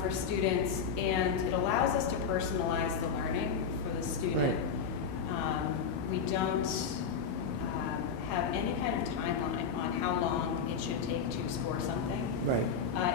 for students, and it allows us to personalize the learning for the student. We don't have any kind of timeline on how long it should take to score something. Right.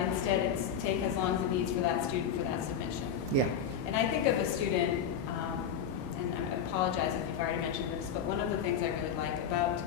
Instead, it's take as long as it needs for that student for that submission. Yeah. And I think of a student, and I apologize if you've already mentioned this, but one of the things I really like about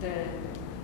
the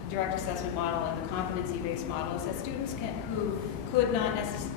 direct assessment model and the competency-based model is that students who could not necessarily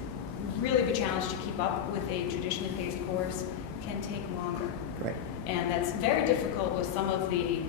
really be challenged to keep up with a traditionally paced course can take longer. Right. And that's very difficult with some of the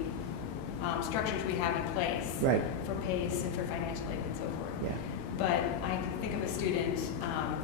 structures we have in place Right. for PACE and for financial aid and so forth. Yeah. But I can think of a student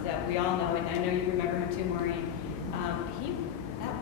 that we all know, and I know you remember him too, Maureen. That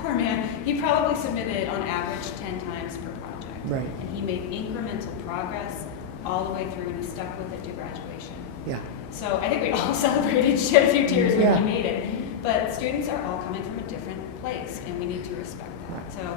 poor man, he probably submitted on average 10 times per project. Right. And he made incremental progress all the way through, and he stuck with it to graduation. Yeah. So I think we all celebrated, shed a few tears when Yeah. he made it. But students are all coming from a different place, and we need to respect that. Right. So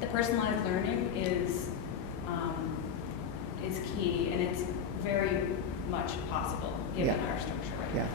the personalized learning is key, and it's very much possible given Yeah. our structure right Yeah. now.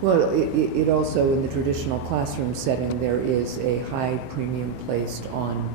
Well, it also, in the traditional classroom setting, there is a high premium placed on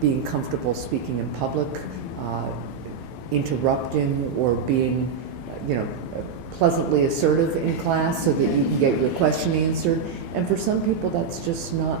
being comfortable speaking in public, interrupting or being, pleasantly assertive in class so that you can get your question answered. And for some people, that's just not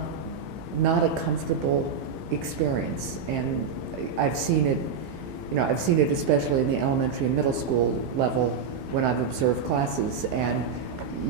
a comfortable experience. And I've seen it, especially in the elementary and middle school level when I've observed classes, and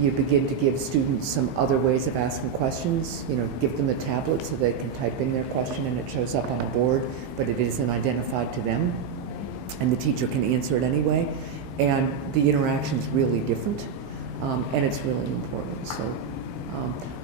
you begin to give students some other ways of asking questions. Give them a tablet so they can type in their question and it shows up on the board, but it isn't identified to them, and the teacher can answer it anyway. And the interaction's really different, and it's really important. So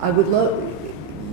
I would love,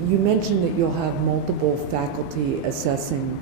you mentioned that you'll have multiple faculty assessing.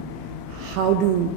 How do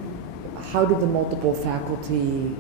the multiple faculty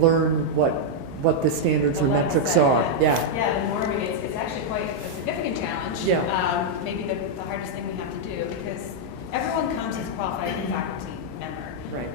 learn what the standards or Well, that's metrics that, are? Yeah. Yeah, the norming, it's actually quite a significant challenge. Yeah. Maybe the hardest thing we have to do, because everyone comes as a qualified faculty member. Right.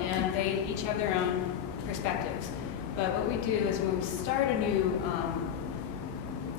And they each have their own perspectives. But what we do is when we start a new,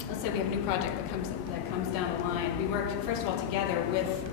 let's say we have a new project that comes down the line, we work first of all together with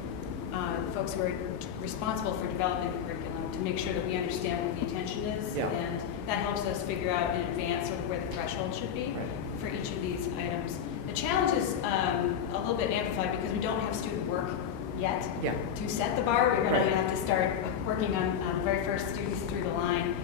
folks who are responsible for developing the curriculum to make sure that we understand what the intention is. Yeah. And that helps us figure out in advance sort of where the threshold should be for each of these items. The challenge is a little bit amplified because we don't have student work yet. Yeah. To set the bar, we're going Right. to have to start working on the very first students through the line.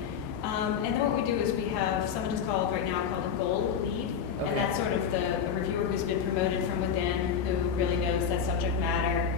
And then what we do is we have someone just called right now called a goal lead. Okay. And that's sort of the reviewer who's been promoted from within, who really knows that subject matter.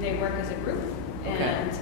They work as a group and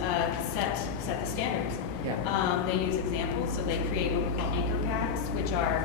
set the standards. Yeah. They use examples, so they create what we call anchor packs, which are,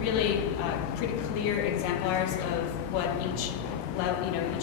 really pretty clear exemplars of what each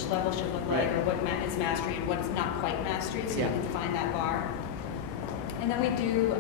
level should look like, Right. or what is mastery and what's not quite mastery, so Yeah. you can find that bar. And then we do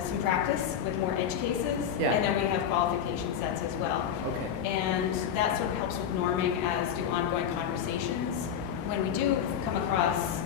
some practice with more edge cases, Yeah. and then we have qualification sets as well. Okay. And that sort of helps with norming, as do ongoing conversations. When we do come across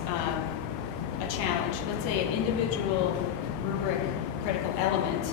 a challenge, let's say an individual rubric critical element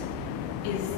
is,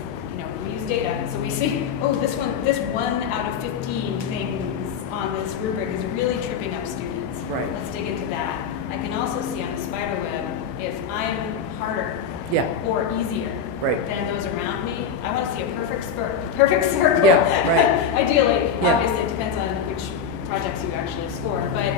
we use data, so we see, oh, this one out of 15 things on this rubric is really tripping up students. Right. Let's dig into that. I can also see on the spider web, if I'm harder Yeah. or easier Right. than those around me, I want to see a perfect circle. Yeah, right. Ideally, Yeah. obviously it depends on which projects you actually score, but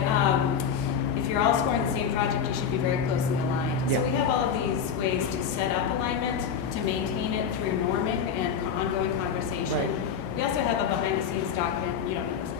if you're all scoring the same project, you should be very closely aligned. Yeah. So we have all of these ways to set up alignment, to maintain it through norming and ongoing conversation. Right. We also have a behind-the-scenes document. You don't know this.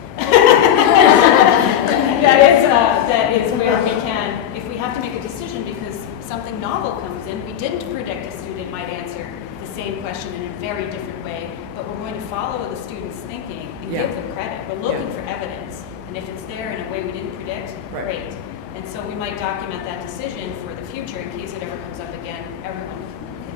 that is where we can, if we have to make a decision because something novel comes in, we didn't predict a student might answer the same question in a very different way, but we're going to follow the student's thinking and Yeah. give them credit. We're looking Yeah. for evidence, and if it's there in a way we didn't predict, Right. great. And so we might document that decision for the future in case it ever comes up again. Everyone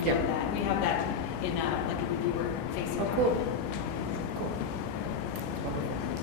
can Yeah. know that. We have that in like a reviewer facing. Oh, cool.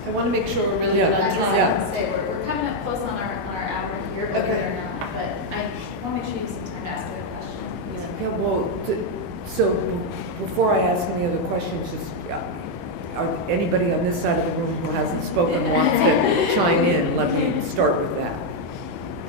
I want to make sure we're really Yeah. good on I was time. Yeah. gonna say, we're coming up close on our hour here, believe Okay. it or not, but I want to make sure you have some time to ask other questions. Yeah, well, so before I ask any other questions, just, are anybody on this side of the room who hasn't spoken wants to chime in? Let me start with that.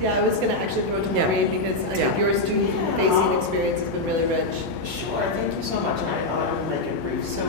Yeah, I was going to actually throw it to Yeah. Maureen because I think Yeah. your student-facing experience has been really rich. Sure, thank you so much, and I will make it brief. So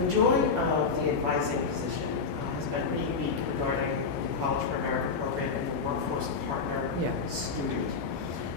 the joy of the advising position has been really unique regarding the College for America program and the workforce partner Yeah. student.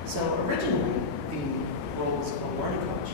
So originally, the role was called learning coach,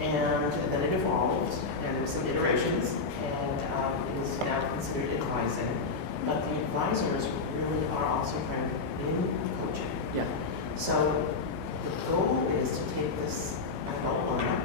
and then it evolved, and there were some iterations, and it is now considered advising. But the advisors really are also trained in coaching. Yeah. So the goal is to take this adult learner,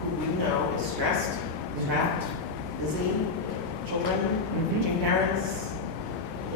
who we know is stressed, trapped, busy, children, Mhm. aging parents,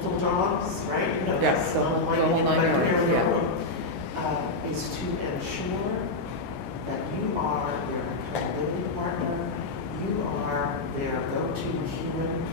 little jobs, right? Yeah, That's the whole unlike nine anybody yards, here in the yeah. room, is to ensure that you are their accountability partner, you are their go-to human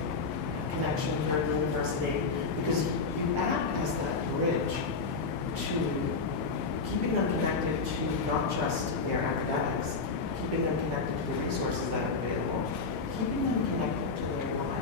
connection for the university, because you act as that bridge to keeping them connected to not just their academics, keeping them connected to the resources that are available, keeping them connected to their why.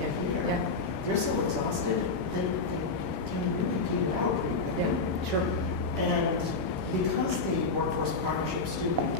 Yeah. Here. Yeah. They're so exhausted, they can really get it out pretty quickly. Yeah. Sure. And because the workforce partnership student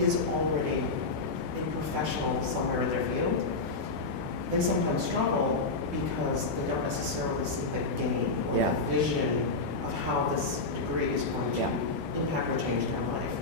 is already a professional somewhere in their field, they sometimes struggle because they don't necessarily see the gain or Yeah. the vision of how this degree is going to Yeah. impact or change their life.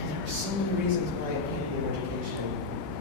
And there are so many reasons why a continuing education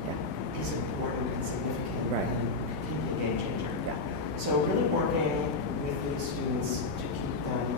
Yeah. is important and significant Right. and can be a game changer. Yeah. So really working with these students to keep them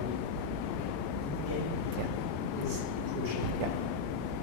engaged Yeah. is crucial. Yeah.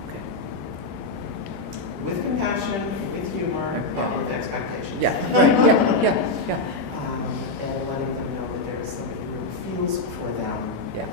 Okay. With compassion, with humor, Yeah. but with expectations. Yeah. Right. Yeah. Yeah. Yeah. And letting them know that there is somebody who really feels for them. Yeah.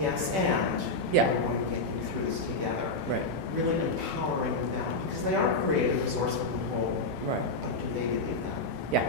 Yes, and Yeah. we're going to get you through this together. Right. Really empowering them because they are creative, resourceful, and whole. Right. But do they believe that? Yeah.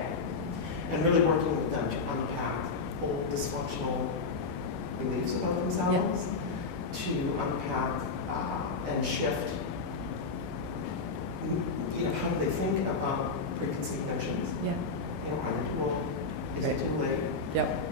And really working with them to unpack old dysfunctional beliefs about themselves, to unpack and shift, how do they think about preconceived notions? Yeah. Am I too old? Is it too late? Yep.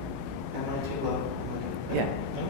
Am I too low? Am I too- Yeah. No?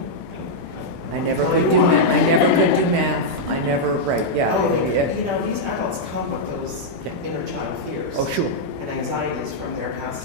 I never could do math. I never could do math. I never. Right. Yeah. Oh, Yeah. these adults come with those Yeah. inner child fears. Oh, sure. And and anxieties from their past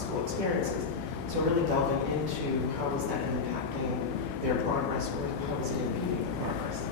school experiences. So really delving into how is that impacting their progress, or how is it impeding their progress.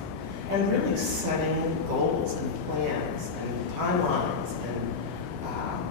And really setting goals and plans and timelines and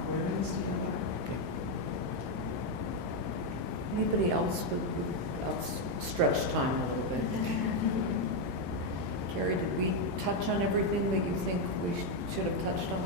where do we stand there? Anybody else would stretch time a little bit? Carrie, did we touch on everything that you think we should have touched on?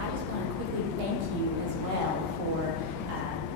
I just want to quickly thank you as well for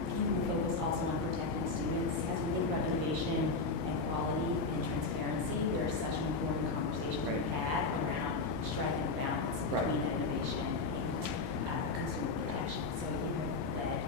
keeping the focus also on protecting students. As we think about innovation and quality and transparency, there's such an important conversation we've had around striking a balance between innovation and consumer protection. So you have led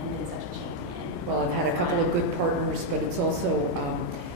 and been such a champion. Well, I've had a couple of good partners, but it's also,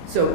so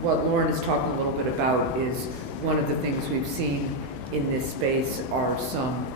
what Lauren is talking a little bit about is one of the things we've seen in this space are some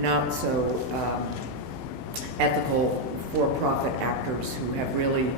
not so ethical for-profit actors who have really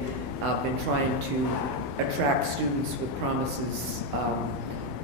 been trying to attract students with promises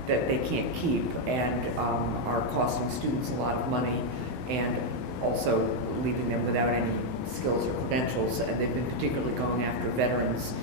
that they can't keep and are costing students a lot of money and also leaving them without any skills or credentials. And they've been particularly going after veterans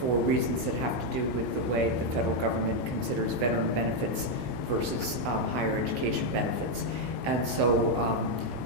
for reasons that have to do with the way the federal government considers veteran benefits versus higher education benefits. And so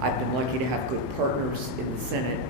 I've been lucky to have good partners in the Senate.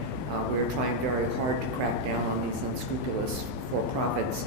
We're trying very hard to crack down on these unscrupulous for-profits.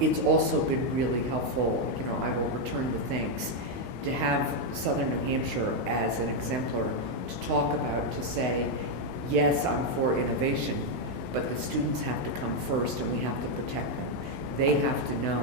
It's also been really helpful, you know, I will return the thanks, to have Southern New Hampshire as an exemplar to talk about, to say, yes, I'm for innovation, but the students have to come first and we have to protect them. They have to know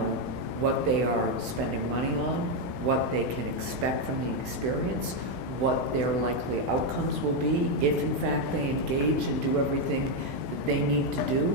what they are spending money on, what they can expect from the experience, what their likely outcomes will be if in fact they engage and do everything that they need to do,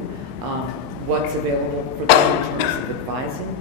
what's available for them in terms of advising,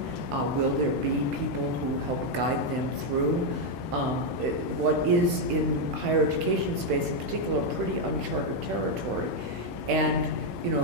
will there be people who help guide them through what is in higher education space in particular pretty uncharted territory. And you know,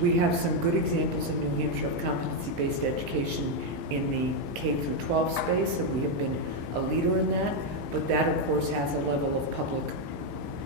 we have some good examples in New Hampshire of competency-based education in the K through 12 space, and we have been a leader in that. But that, of course, has a level of public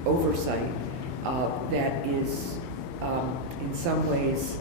oversight that is, in some ways,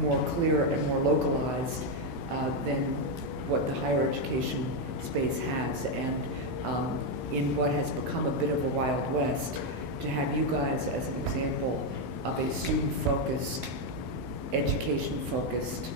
more clear and more localized than what the higher education space has. And in what has become a bit of a Wild West, to have you guys as an example of a student-focused, education-focused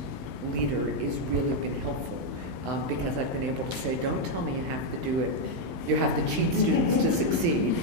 leader is really been helpful. Because I've been able to say, don't tell me you have to do it. You have to cheat students to succeed.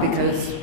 Because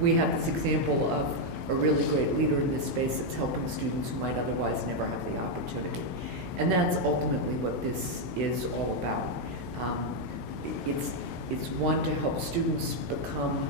we have this example of a really great leader in this space that's helping students who might otherwise never have the opportunity. And that's ultimately what this is all about. It's one to help students become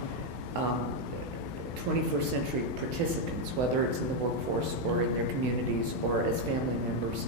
21st century participants, whether it's in the workforce or in their communities or as family members.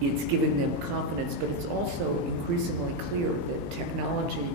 It's giving them confidence, but it's also increasingly clear that technology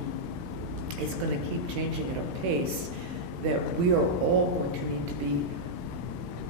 is going to keep changing at a pace that we are all going to need to be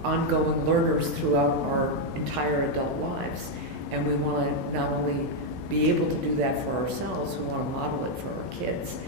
ongoing learners throughout our entire adult lives. And we want to not only be able to do that for ourselves, we want to model it for our kids.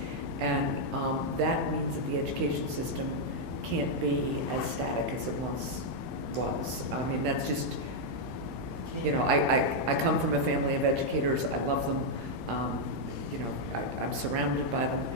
And that means that the education system can't be as static as it once was. I mean, that's just, you know, I come from a family of educators. I love them. You know, I'm surrounded by them.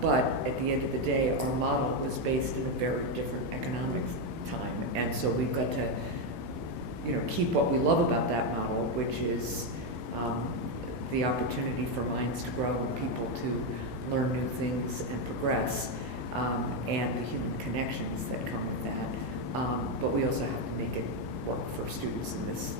But at the end of the day, our model was based in a very different economic time. And so we've got to, you know, keep what we love about that model, which is the opportunity for minds to grow and people to learn new things and progress, and the human connections that come with that. But we also have to make it work for students in this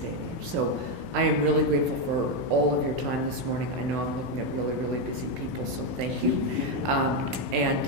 day and age. So I am really grateful for all of your time this morning. I know I'm looking at really, really busy people, so thank you. And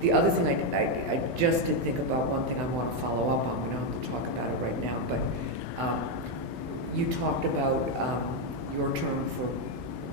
the other thing I just did think about, one thing I want to follow up on. We don't have to talk about it right now, but you talked about your term for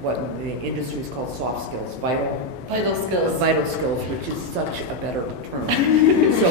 what the industry is called soft skills, vital skills, which is such a better term. So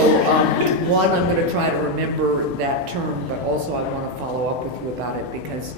one, I'm going to try to remember that term, but also I want to follow up with you about it, because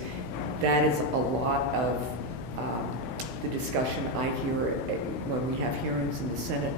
that is a lot of the discussion I hear when we have hearings in the Senate,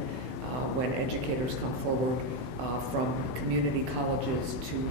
when educators come forward from community colleges to,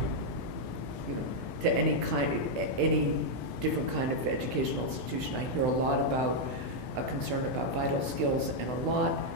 to any different kind of educational institution. I hear a lot about a concern about vital skills, and a lot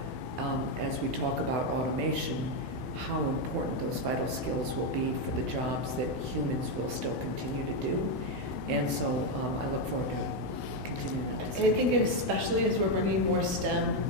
as we talk about automation, how important those vital skills will be for the jobs that humans will still continue to do. And so I look forward to continuing that discussion. And I think especially as we're bringing more STEM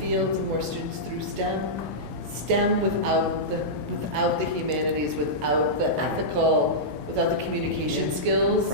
fields and more students through STEM without the humanities, without the ethical, without the communication skills,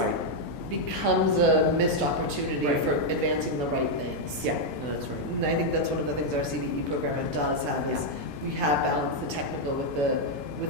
becomes a missed opportunity for advancing the right things. Yeah, that's right. And I think that's one of the things our CDE program does have is we have balanced the technical with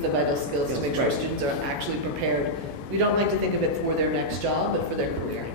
the vital skills to make sure students are actually prepared. We don't like to think of it for their next job, but for their career.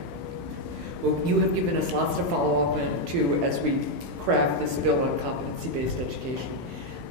Well, you have given us lots to follow up to as we craft this bill on competency-based education.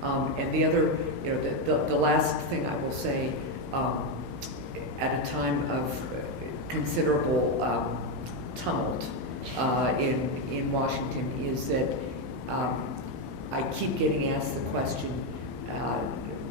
And the other, the last thing I will say, at a time of considerable tumult in Washington, is that I keep getting asked the question,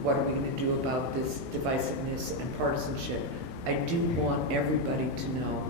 what are we going to do about this divisiveness and partisanship? I do want everybody to know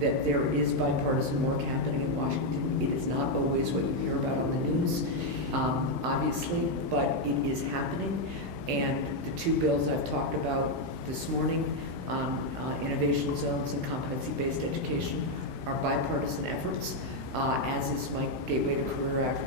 that there is bipartisan work happening in Washington. It is not always what you hear about on the news, obviously, but it is happening. And the two bills I've talked about this morning on innovation zones and competency-based education are bipartisan efforts, as is my Gateway to Career Act,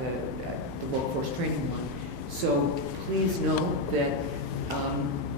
the workforce training one. So please know that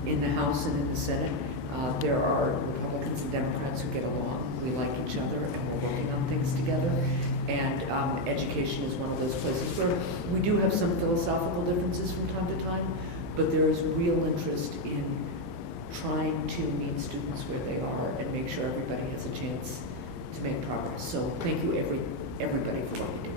in the House and in the Senate, there are Republicans and Democrats who get along. We like each other, and we're working on things together. And education is one of those places where we do have some philosophical differences from time to time, but there is real interest in trying to meet students where they are and make sure everybody has a chance to make progress. So thank you, everybody, for what you do.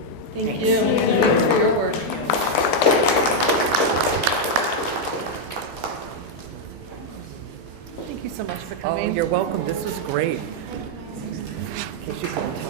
Thank you. Thank you for your work. Thank you so much for coming. Oh, you're welcome. This was great. In case you couldn't tell.